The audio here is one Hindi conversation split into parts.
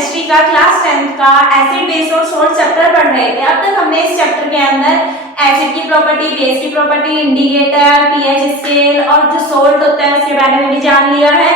केमिस्ट्री का क्लास 10th का एसिड बेस और सोल्ट चैप्टर पढ़ रहे थे। अब तक हमने इस चैप्टर के अंदर एसिड की प्रॉपर्टी, बेस की प्रॉपर्टी, इंडिकेटर, पीएच स्केल और जो सोल्ट होता है उसके बारे में भी जान लिया है,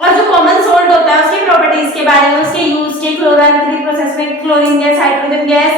और जो कॉमन सोल्ट होता है उसकी प्रॉपर्टीज के बारे में, उसके यूज के, क्लोरीन प्रोसेस में क्लोरीन गैस, हाइड्रोजन गैस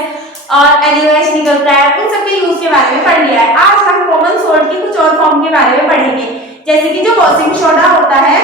और NaOH निकलता है, उन सब के यूज के बारे में पढ़ लिया है। आज हम कॉमन सोल्ट की कुछ और फॉर्म के बारे में पढ़ेंगे, जैसे कि जो वॉशिंग सोडा होता है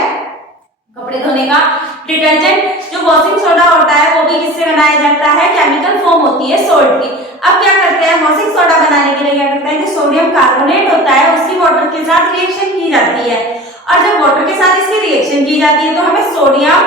कपड़े धोने का डिटर्जेंट, जो वॉशिंग सोडा होता है वो भी किससे बनाया जाता है, केमिकल फॉर्म होती है सोल्ट की। अब क्या करते हैं, वॉशिंग सोडा बनाने के लिए क्या करते हैं, जो सोडियम कार्बोनेट होता है उसकी वाटर के साथ रिएक्शन की जाती है, और जब वाटर के साथ इसकी रिएक्शन की जाती है तो हमें सोडियम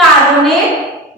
कार्बोनेट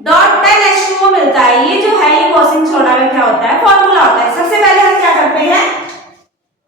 डॉट 10H2O मिलता है। ये जो है ये वॉशिंग सोडा में क्या होता है, फॉर्मूला होता है। सबसे पहले हम क्या करते हैं,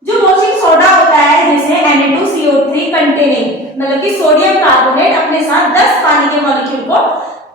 जो वॉशिंग सोडा होता है जिसे Na2CO3 कंटेनिंग, मतलब कि सोडियम कार्बोनेट अपने साथ 10 पानी के मॉलिक्यूल को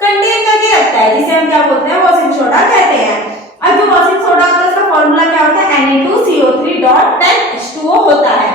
कंटेन करके रखता है, जिसे हम क्या बोलते हैं, वॉशिंग सोडा कहते हैं। अब जो वॉशिंग सोडा होता है उसका फॉर्मूला क्या होता है, Na2CO3.10H2O होता है।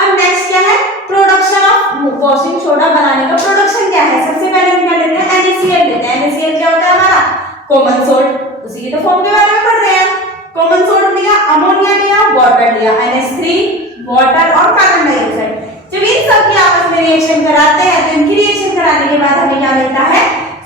अब नेक्स्ट क्या है, प्रोडक्शन ऑफ वॉशिंग सोडा बनाने का प्रोडक्शन क्या है। सबसे पहले हम क्या लेते हैं, NaCl लेते हैं। NaCl क्या होता है हमारा, कॉमन सोल्ट, उसी के तो फॉर्म के बारे में पढ़ रहे हैं। कॉमन सोल्ट लिया, अमोनिया लिया, वाटर लिया, NH3 वाटर और कार्बन डाइऑक्साइड। जब इन सब की आपस में रिएक्शन कराते हैं तो इनकी रिएक्शन कराने के बाद हमें क्या मिलता है,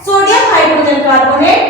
सोडियम हाइड्रोजन कार्बोनेट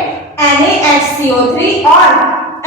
NaHCO3 और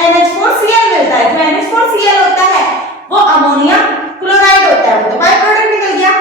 NH4Cl मिलता है। जो NH4Cl होता है वो अमोनिया क्लोराइड होता है, वो तो बाय प्रोडक्ट निकल गया।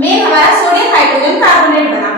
मेन हमारा सोडियम हाइड्रोजन कार्बोनेट बना।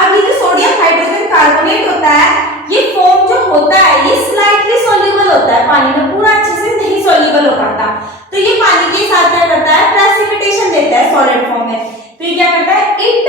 अब ये जो सोडियम हाइड्रोजन कार्बोनेट होता है ये फॉर्म जो होता है ये स्लाइटली सॉल्युबल होता है, पानी में पूरा अच्छे से नहीं सॉल्युबल हो पाता, तो ये पानी के साथ क्या करता है, प्रेसिपिटेशन देता है सॉलिड फॉर्म में। तो ये क्या करता है, it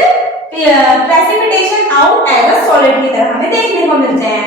precipitation out as a solid की तरह हमें देखने को मिलते हैं।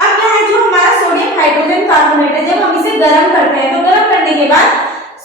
अब क्या है, जो हमारा सोडियम हाइड्रोजन कार्बोनेट है जब हम इसे गर्म करते हैं तो गर्म करने के बाद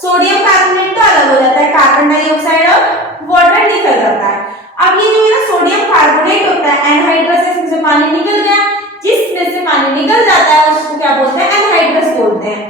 सोडियम कार्बोनेट तो अलग हो जाता है, कार्बन डाइऑक्साइड और वाटर निकल जाता है। अब ये जो मेरा सोडियम कार्बोनेट होता है एनहाइड्रस, इसमें से पानी निकल गया, जिसमें से पानी निकल जाता है उसको क्या बोलते हैं, एनहाइड्रस बोलते हैं।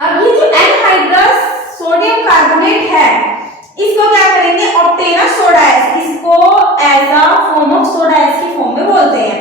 अब ये जो एनहाइड्रस सोडियम कार्बोनेट है इसको क्या करेंगे, ऑब्टेन अ सोडा एस, इसको as a form of soda ash की फॉर्म में बोलते हैं।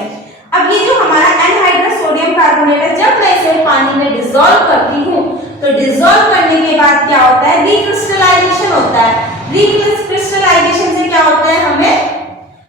अब ये जो हमारा एनहाइड्रस सोडियम कार्बोनेट है जब मैं इसे पानी में डिसॉल्व करती हूँ तो डिसॉल्व करने के बाद क्या होता है, रिक्रिस्टलाइजेशन होता है। रिक्रिस्टलाइजेशन से क्या होता है, हमें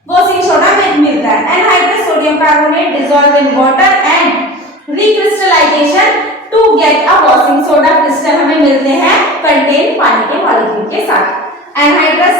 वॉशिंग सोडा मिलता है। Anhydrous sodium carbonate dissolve in water and recrystallization to get a washing soda crystal हमें मिलते हैं कंटेन पानी के मॉलिक्यूल के साथ। एनहाइड्रस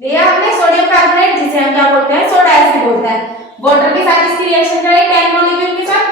लिया हमने सोडियम कार्बोनेट जिसे हम क्या बोलते हैं, सोडा एसिड बोलते हैं। वाटर के साथ इसकी रिएक्शन करें 10 मॉलिक्यूल के साथ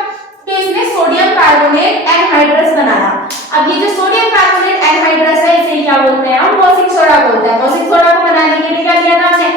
तो इसने सोडियम कार्बोनेट एनहाइड्रस बनाया। अब ये जो सोडियम कार्बोनेट एनहाइड्रस है इसे क्या बोलते हैं, हम वॉशिंग सोडा बोलते हैं। वॉशिंग सोडा को बनाने के लिए क्या किया था हमने,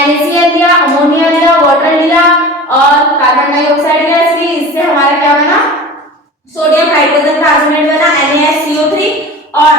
NaCl लिया, अमोनिया लिया, वाटर लिया और कार्बन डाइऑक्साइड लिया, इसलिए इससे हमारा क्या बना, सोडियम हाइड्रोजन कार्बोनेट बना NaCO3 और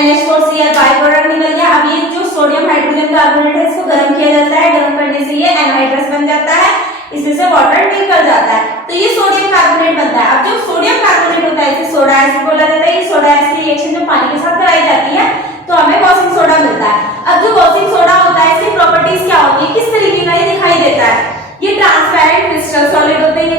NH4Cl बाय प्रोडक्ट निकल गया। अब ये जो सोडियम हाइड्रोजन कार्बोनेट है इसको गर्म किया जाता है, गर्म करने से ये एनहाइड्रस बन जाता है, इसमें से वाटर निकल जाता है, तो ये सोडियम कार्बोनेट बनता है। अब जो सोडियम कार्बोनेट होता है इसे सोडा एसिड बोला जाता है। ये सोडा एसिड की रिएक्शन जब पानी के साथ कराई जाती है तो हमें वॉशिंग सोडा मिलता है। अब जो वॉशिंग सोडा होता है इसकी प्रॉपर्टीज क्या होती है, किस तरीके का ये दिखाई देता है, ये ट्रांसपेरेंट क्रिस्टल सॉलिड होते हैं, ये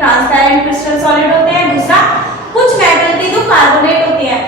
ट्रांसपेरेंट क्रिस्टल सॉलिड होते हैं। दूसरा, कुछ मेटल के जो कार्बोनेट होते हैं,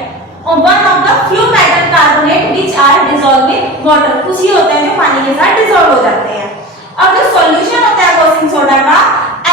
one of the few metal carbonate which are dissolve in water, कुछ ही होते हैं जो पानी के साथ डिसॉल्व हो जाते हैं। अब जो सॉल्यूशन होता है वॉशिंग सोडा का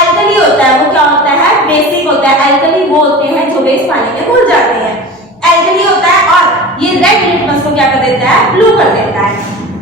एल्कली होता है, वो क्या होता है, बेसिक होता है। एल्कली वो होते हैं जो बेस पानी में घुल जाते हैं, एल्कली होता है, और ये रेड लिटमस को क्या कर देता है, ब्लू कर देता है।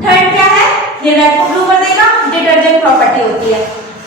थर्ड क्या है, ये रेड को ब्लू कर देगा, डिटर्जेंट प्रॉपर्टी होती है।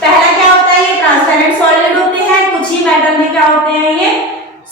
पहला क्या होता है, ये ट्रांसपेरेंट सॉलिड होते हैं, कुछ ही मेटल में क्या होते हैं, ये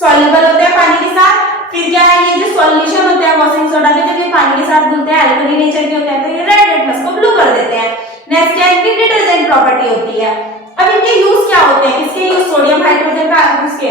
सॉल्युबल होते हैं पानी के साथ। फिर क्या है, ये जो सॉल्यूशन होता है वॉशिंग सोडा के जब ये पानी के साथ घुलते हैं एल्कली नेचर के होते हैं तो ये रेड लिटमस को ब्लू कर देते हैं। नेक्स्ट क्या है, इनकी डिटर्जेंट प्रॉपर्टी होती है। अब इनके यूज क्या होते हैं, किसके यूज, सोडियम हाइड्रोजन का, उसके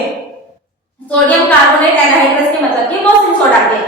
सोडियम कार्बोनेट एनहाइड्रस के मतलब कि वॉशिंग सोडा के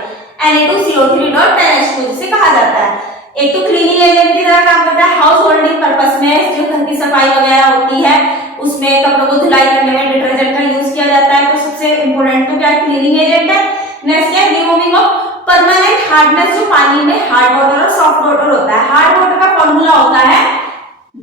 Na2CO3.10H2 जिसे कहा जाता है। एक तो क्लीनिंग एजेंट की तरह काम करता है, हाउस होल्डिंग पर्पस में जो घर की सफाई वगैरह होती है उसमें कपड़ों को धुलाई करने में डिटर्जेंट का यूज किया जाता है, तो सबसे इंपॉर्टेंट तो क्या है, क्लीनिंग एजेंट है। नेक्स्ट है रिमूविंग ऑफ परमानेंट हार्डनेस, जो पानी में हार्ड वाटर और सॉफ्ट वाटर होता है। हार्ड वाटर का फॉर्मूला होता है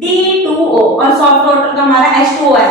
D2O और सॉफ्ट वाटर का हमारा H2O है।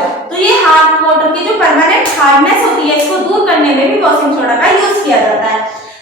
वाटर की जो परमानेंट हार्डनेस होती है इसको दूर करने में भी वॉशिंग सोडा का यूज किया जाता है।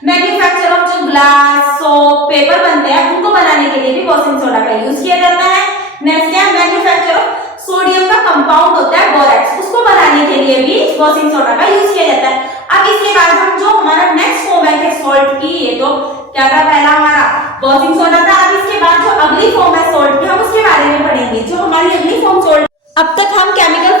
मैन्युफैक्चर ऑफ जो ग्लास, सोप, पेपर बनते हैं उनको बनाने के लिए भी वॉशिंग सोडा का यूज किया जाता है। नेक्स्ट क्या है, मैन्युफैक्चर ऑफ सोडियम का कंपाउंड होता है बोरेक्स, उसको बनाने के लिए भी वॉशिंग सोडा का यूज किया जाता है। अब इसके बाद हम जो हमारा नेक्स्ट फॉर्म है सॉल्ट की, ये तो क्या था, पहला हमारा वॉशिंग सोडा था। अब इसके बाद जो अगली फॉर्म है सॉल्ट की, हम उसके बारे में पढ़ेंगे। जो हमारी अगली फॉर्म सॉल्ट, अब तक हम केमिकल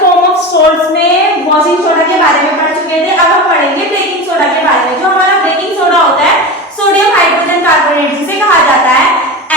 फॉर्म ऑफ सॉल्ट्स में वॉशिंग सोडा के बारे में पढ़ चुके थे। अब हम पढ़ेंगे बेकिंग सोडा के बारे में। जो हमारा बेकिंग सोडा होता है सोडियम हाइड्रोजन कार्बोनेट जिसे कहा जाता है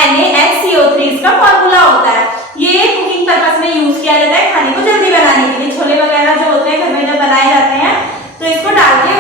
NaHCO3, इसका फार्मूला होता है। ये कुकिंग पर्पस में यूज किया जाता है खाने को जल्दी बनाने के लिए। छोले वगैरह जो होते हैं घर में जब बनाए जाते हैं तो इसको डाल के,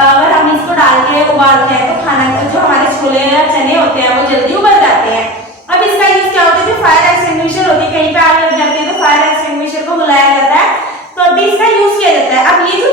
अगर हम इसको डाल के उबालते हैं तो खाना जो हमारे छोले या चने होते हैं वो जल्दी उबल जाते हैं। अब इसका यूज क्या होता है, जो फायर एक्सटिंग्विशर होती है, कहीं पे आग लग जाती है तो फायर एक्सटिंग्विशर को बुलाया जाता है, तो अभी इसका यूज किया जाता है। अब ये जो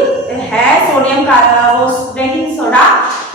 है सोडियम का वो बेकिंग सोडा,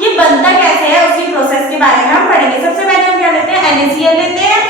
ये बनता कैसे है उसी प्रोसेस के बारे में हम पढ़ेंगे। सबसे पहले हम क्या लेते हैं, NaCl लेते हैं।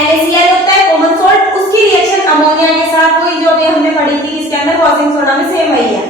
NaCl होता है कॉमन सॉल्ट, उसकी रिएक्शन अमोनिया के साथ वही जो भी हमने पढ़ी थी इसके अंदर वॉशिंग सोडा में सेम वही है।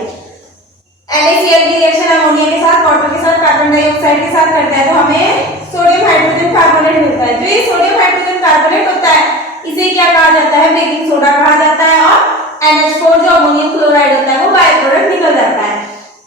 NaCl की रिएक्शन अमोनिया के साथ, वाटर के साथ, कार्बन डाइऑक्साइड के साथ करता है तो हमें सोडियम हाइड्रोजन कार्बोनेट मिलता है। जो ये सोडियम हाइड्रोजन कार्बोनेट होता है इसे क्या कहा जाता है, बेकिंग सोडा कहा जाता है। और NH4 जो अमोनियम क्लोराइड होता है वो बाय प्रोडक्ट निकल जाता है।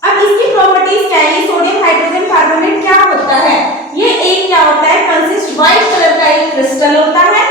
अब इसकी प्रॉपर्टीज क्या है, ये सोडियम हाइड्रोजन कार्बोनेट क्या होता है, ये एक क्या होता है, कंसिस्ट व्हाइट कलर का एक क्रिस्टल होता है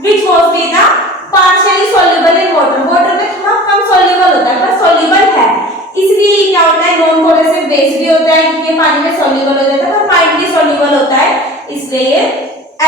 which was be the partially soluble in water. Water में थोड़ा कम सॉल्युबल होता है पर सॉल्युबल है, इसलिए क्या होता है नॉन कोरेसिव बेस भी होता है क्योंकि पानी में सॉल्युबल हो जाता है पर माइल्डली सॉल्युबल होता है, इसलिए ये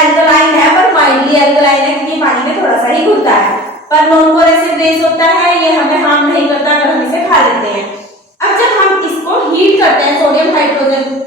एल्कलाइन है पर माइल्डली एल्कलाइन है क्योंकि पानी में थोड़ा सा ही घुलता है। पर नॉन कोरेसिव बेस होता है, ये हमें हार्म नहीं करता अगर हम इसे खा लेते हैं। अब जब हम इसको हीट करते हैं सोडियम हाइड्रोजन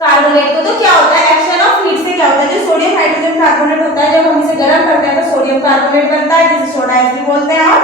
कार्बोनेट को, तो क्या होता है, एक्शन ऑफ हीट से क्या होता है, जो सोडियम हाइड्रोजन कार्बोनेट होता है जब हम इसे गर्म करते हैं तो सोडियम कार्बोनेट बनता है जिसे सोडा एस भी बोलते हैं, और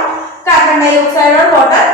कार्बन डाइऑक्साइड और वाटर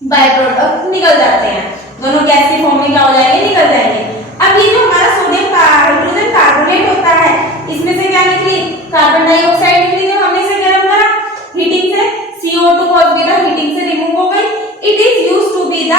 बाय प्रोडक्ट निकल जाते हैं, दोनों गैस की फॉर्म में क्या हो जाएंगे, निकल जाएंगे। अब ये जो हमारा सोडियम हाइड्रोजन कार्बोनेट होता है इसमें से क्या निकली, कार्बन डाइऑक्साइड निकली जब हमने इसे गर्म करा हीटिंग से, CO2 कॉज भी हीटिंग से रिमूव हो गई। It is used to be the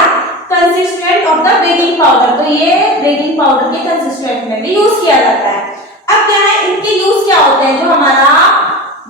consistent of the baking powder, तो ये बेकिंग पाउडर के कंसिस्टेंट में भी यूज किया जाता है। अब क्या है, इनके यूज क्या होते हैं, जो हमारा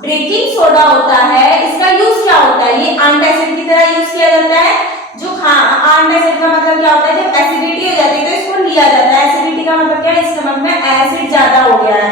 बेकिंग सोडा होता है इसका यूज क्या होता है, ये एंटासिड की तरह यूज किया जाता है। जो एंटासिड का मतलब क्या होता है, जब एसिडिटी हो जाती है तो इसको लिया जाता है। एसिडिटी का मतलब क्या है, स्टमक में एसिड ज्यादा हो गया है,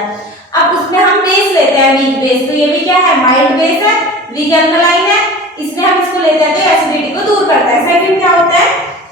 अब उसमें हम बेस लेते हैं वीक बेस, तो ये भी क्या है, माइल्ड बेस है, वीक अल्कलाइन है, इसलिए हम इसको लेते हैं तो एसिडिटी को दूर करता है। सेकंड क्या होता है,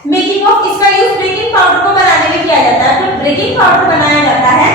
मेकिंग ऑफ, इसका यूज बेकिंग पाउडर को बनाने में किया जाता है। तो बेकिंग पाउडर बनाया जाता है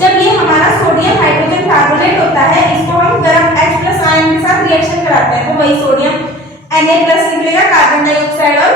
जब ये हमारा सोडियम हाइड्रोजन कार्बोनेट होता है, इसको हम गर्म H+ आयन के साथ रिएक्शन कराते हैं तो वही सोडियम Na+ निकलेगा, कार्बन डाइऑक्साइड और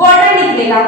वाटर निकलेगा।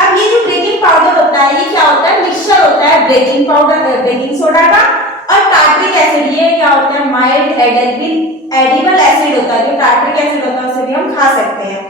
अब ये जो बेकिंग पाउडर होता है ये क्या होता है, मिक्सचर होता है बेकिंग पाउडर बेकिंग सोडा का और टार्ट्रिक एसिड, ये क्या होता है, माइल्ड एडिबल एसिड होता है, जो टार्ट्रिक एसिड होता है उसे भी हम खा सकते हैं।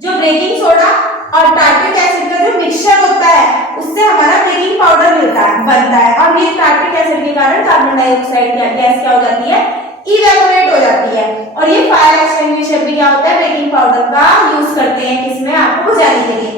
जो बेकिंग सोडा और टार्ट्रिक एसिड का जो मिक्सचर होता है उससे हमारा बेकिंग पाउडर बनता है, और ये टार्ट्रिक एसिड के कारण कार्बन डाइऑक्साइड गैस क्या हो जाती है, इवेपोरेट हो जाती है। और ये फायर एक्सटिंग्विशर भी क्या होता है, बेकिंग पाउडर का यूज करते हैं किसमें, आपको बुझाने के लिए।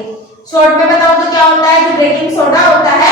शॉर्ट में बताऊं तो क्या होता है, जो बेकिंग सोडा होता है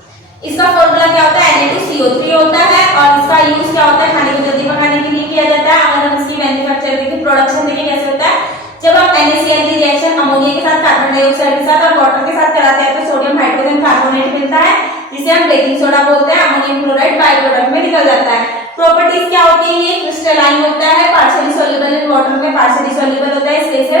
इसका फॉर्मूला क्या होता है, Na2CO3 होता है, और इसका यूज क्या होता है, खाने को जल्दी पकाने के लिए किया जाता है। अगर हम इसकी मैन्युफैक्चर देखें, प्रोडक्शन देखें कैसे होता है, जब आप NaCl की रिएक्शन अमोनिया के साथ, कार्बन डाइऑक्साइड के साथ और वाटर के साथ कराते हैं तो सोडियम हाइड्रोजन कार्बोनेट मिलता है जिसे हम बेकिंग सोडा बोलते हैं। अमोनियम क्लोराइड बाय प्रोडक्ट में निकल जाता है। प्रॉपर्टीज क्या होती है, ये क्रिस्टलाइन होता है, पार्शियली सॉल्युबल इन वाटर में पार्शियली सॉल्युबल होता है, इसलिए इसे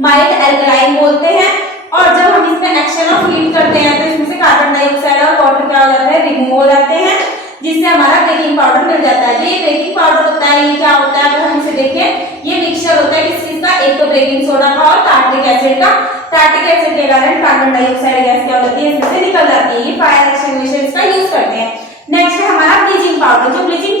माइल्ड एल्कलाइन बोलते हैं। और जब हम इसमें एक्शन ऑफ हीट करते हैं तो इसमें से कार्बन डाइऑक्साइड और वाटर क्या हो जाता है, रिमूव हो जाते हैं, जिससे हमारा बेकिंग पाउडर मिल जाता है। जो ये बेकिंग पाउडर होता है ये क्या होता है, अगर हम इसे देखें ये मिक्सचर होता है किस चीज का, एक तो बेकिंग सोडा का और टार्ट्रिक एसिड का। टार्ट्रिक एसिड के कारण कार्बन डाइऑक्साइड गैस क्या होती है, इसमें से निकल जाती है। ये फायर एक्सटिंग्विशर इसका यूज करते हैं। नेक्स्ट है हमारा ब्लीचिंग पाउडर। जो ब्लीचिंग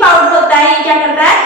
पाउडर होता है ये क्या करता है,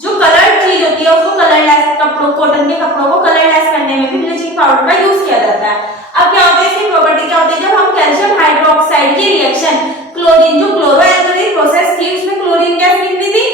जो कलर्ड चीज होती है उसको कलरलेस, कपड़ों कॉटन के कपड़ों को कलरलेस करने में भी ब्लीचिंग पाउडर का यूज किया जाता है। अब क्या होता है, इसकी प्रॉपर्टी क्या होती है, जब हम कैल्शियम हाइड्रोक्साइड की रिएक्शन क्लोरीन, जो क्लोरोएल्कली प्रोसेस थी उसमें क्लोरीन गैस निकली थी,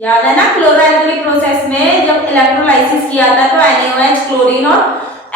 याद है ना, क्लोरोएल्कली प्रोसेस में जब इलेक्ट्रोलाइसिस किया था तो NaOH क्लोरीन और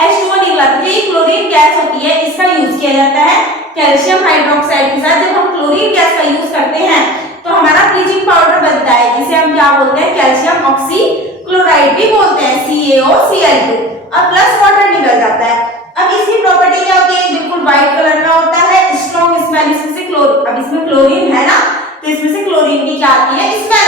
H2O निकला था। ये क्लोरीन गैस होती है, इसका यूज किया जाता है कैल्शियम हाइड्रोक्साइड के साथ। जब हम क्लोरीन गैस का यूज करते हैं तो हमारा ब्लीचिंग पाउडर बनता है, जिसे हम क्या बोलते हैं, कैल्शियम ऑक्सीक्लोराइड भी बोलते हैं, CaOCl2, और प्लस वाटर निकल जाता है। अब इसकी प्रॉपर्टी क्या होती है, बिल्कुल व्हाइट कलर का होता है, स्ट्रॉन्ग स्मेल, इसमें से क्लोरीन, अब इसमें क्लोरीन है ना तो इसमें से क्लोरीन की क्या आती है, स्मेल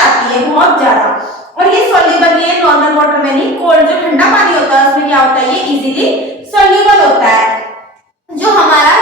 आती है बहुत ज्यादा। और ये सॉल्युबल है नॉर्मल वाटर में नहीं, कोल्ड जो ठंडा पानी होता है उसमें क्या होता है, ये इजीली सॉल्युबल होता है। जो हमारा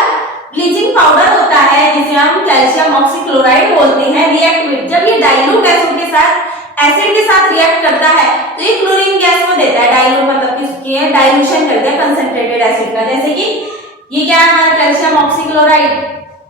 ब्लीचिंग पाउडर होता है जिसे हम कैल्शियम ऑक्सीक्लोराइड बोलते हैं, रिएक्ट विद, जब ये डाइल्यूट एसिड के साथ एसिड के साथ रिएक्ट करता है तो ये क्लोरीन गैस को देता है। डाइल्यूट मतलब कि उसकी डाइल्यूशन कर दिया कंसंट्रेटेड एसिड का। जैसे कि ये क्या है हमारा कैल्शियम ऑक्सीक्लोराइड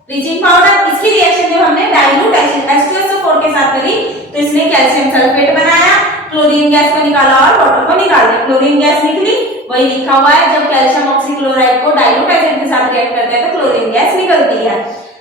ब्लीचिंग पाउडर, इसकी रिएक्शन जब हमने डाइल्यूट एसिड H2SO4 के साथ करी तो इसने कैल्शियम सल्फेट बनाया, क्लोरीन गैस को निकाला और वाटर को निकाल दिया, क्लोरीन गैस निकली। वही लिखा हुआ है जब कैल्शियम ऑक्सीक्लोराइड को डाइल्यूट एसिड के साथ रिएक्ट करते हैं तो क्लोरीन गैस निकलती है।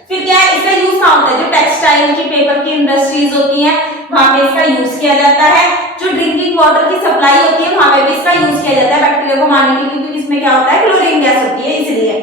फिर क्या है, इसका यूज कहाँ होता है, जो टेक्सटाइल की, पेपर की इंडस्ट्रीज होती हैं वहां पे इसका यूज किया जाता है। जो ड्रिंकिंग वाटर की सप्लाई होती है वहां पे भी इसका यूज किया जाता है बैक्टीरिया को मारने के लिए, क्योंकि इसमें क्या होता है, क्लोरीन गैस होती है इसलिए।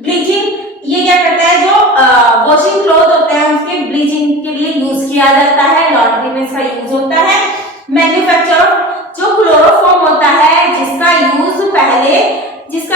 ब्लीचिंग ये क्या करता है, जो वॉशिंग क्लॉथ होते हैं उसके ब्लीचिंग के लिए यूज किया जाता है, लॉन्ड्री में इसका यूज होता है। मैन्युफैक्चर जो क्लोरोफॉर्म होता है जिसका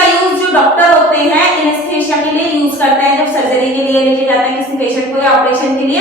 यूज जो डॉक्टर होते हैं एनेस्थीसिया के लिए यूज करते हैं, जब सर्जरी के लिए लेके जाते हैं किसी पेशेंट को या ऑपरेशन के लिए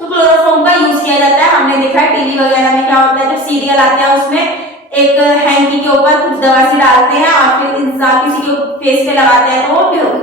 तो क्लोरोफॉर्म का यूज किया जाता है। हमने देखा है टीवी वगैरह में क्या होता है, जब सीरियल आते हैं उसमें एक हैंकी के ऊपर कुछ दवा सी डालते हैं और फिर इंसान किसी के फेस पे लगाते हैं तो वो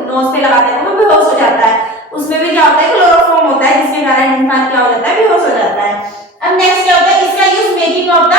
नोज पे लगाते हैं तो वो बेहोश हो जाता है। उसमें भी क्या होता है, क्लोरोफॉर्म होता है जिसके कारण इंसान क्या हो जाता है, बेहोश हो जाता है। अब नेक्स्ट क्या होता है, इसका यूज मेकिंग ऑफ द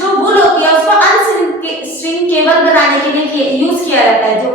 जो वूल होती है उसको अनश्रिंकेबल बनाने के लिए यूज किया जाता है। जो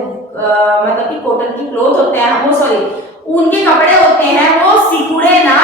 मतलब कि कॉटन की क्लॉथ होते हैं, वो सॉरी ऊन के कपड़े होते हैं, वो सिकुड़े ना,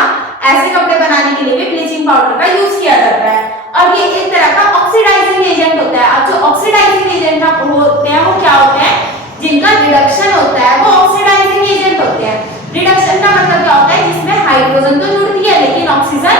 ऐसे कपड़े बनाने के लिए भी ब्लीचिंग पाउडर का यूज किया जाता है। और ये एक तरह का ऑक्सीडाइजिंग एजेंट होता है। अब जो ऑक्सीडाइजिंग एजेंट होते हैं वो क्या होते हैं, जिनका रिडक्शन होता है वो ऑक्सीडाइजिंग एजेंट होते हैं। रिडक्शन का मतलब क्या होता है, जिसमें हाइड्रोजन तो जुड़ती है लेकिन ऑक्सीजन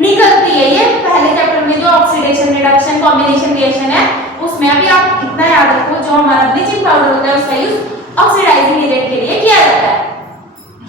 निकलती है। ये पहले चैप्टर में जो ऑक्सीडेशन रिडक्शन कॉम्बिनेशन रिएक्शन है उसमें अभी आप इतना याद रखो, जो हमारा ब्लीचिंग पाउडर होता है उसका यूज ऑक्सीडाइजिंग एजेंट के लिए किया जाता है।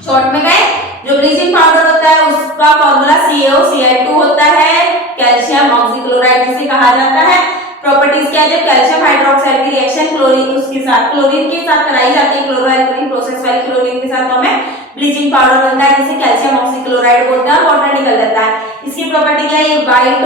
शॉर्ट में गए, जो ब्लीचिंग पाउडर होता है उसका फॉर्मूला CaOCl2 होता है, कैल्शियम ऑक्सीक्लोराइड जिसे कहा जाता है। प्रॉपर्टीज क्या है, जब कैल्शियम हाइड्रोक्साइड की रिएक्शन क्लोरीन उसके साथ क्लोरीन के साथ कराई जाती है, क्लोरोअल्कलीन प्रोसेस वाली क्लोरीन के साथ, तो हमें ब्लीचिंग पाउडर बनता है जिसे कैल्शियम ऑक्सीक्लोराइड बोलते हैं और वाटर निकल जाता है। इसकी प्रॉपर्टी क्या है, ये व्हाइट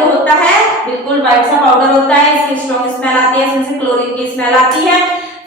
होता है, बिल्कुल व्हाइट सा पाउडर होता है, इसकी स्ट्रॉन्ग स्मेल आती है, इसमें से क्लोरीन की स्मेल आती है।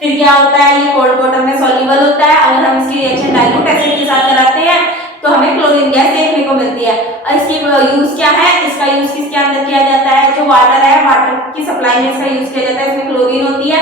फिर क्या होता है, ये कोल्ड वाटर में सॉल्युबल होता है। अगर हम इसकी रिएक्शन डाइल्यूट एसिड के साथ कराते हैं तो हमें क्लोरीन गैस देखने को मिलती है। और इसकी यूज क्या है, इसका यूज किसके अंदर किया जाता है, जो वाटर है वाटर की सप्लाई में इसका यूज किया जाता है, इसमें क्लोरीन होती है।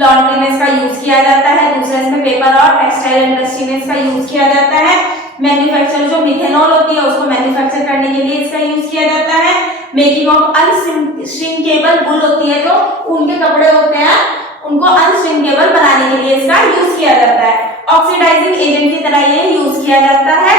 लॉन्ड्री में इसका यूज किया जाता है। दूसरा इसमें पेपर और टेक्सटाइल इंडस्ट्री में इसका यूज किया जाता है। मैन्युफैक्चर जो मिथेनॉल होती है उसको मैन्युफैक्चर करने के लिए इसका यूज किया जाता है। मेकिंग ऑफ अनश्रिंकेबल वूल होती है, जो उनके कपड़े होते हैं उनको अनश्रिंकेबल बनाने के लिए इसका यूज किया जाता है। ऑक्सीडाइजिंग एजेंट की तरह ये यूज किया जाता है।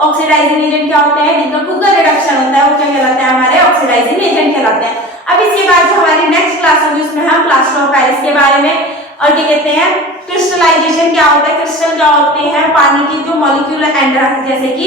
ऑक्सीडाइजिंग एजेंट क्या होते हैं, जिनका खुद का रिडक्शन होता है वो क्या कहलाते हैं, हमारे ऑक्सीडाइजिंग एजेंट कहलाते हैं। अब इसके बाद जो हमारी नेक्स्ट क्लास होगी उसमें हम प्लास्टर ऑफ पेरिस के बारे में और क्या कहते हैं, क्रिस्टलाइजेशन क्या होता है, क्रिस्टल क्या होते हैं, पानी की जो मॉलिक्यूलर एंड जैसे कि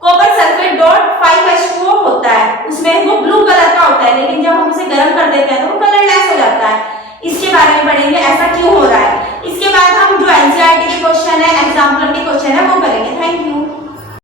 कॉपर सल्फेट .5H2O होता है, उसमें वो ब्लू कलर का होता है, लेकिन जब हम उसे गर्म कर देते हैं तो वो कलरलेस हो जाता है। इसके बारे में पढ़ेंगे ऐसा क्यों हो रहा है। इसके बाद हम जो एनसीईआरटी के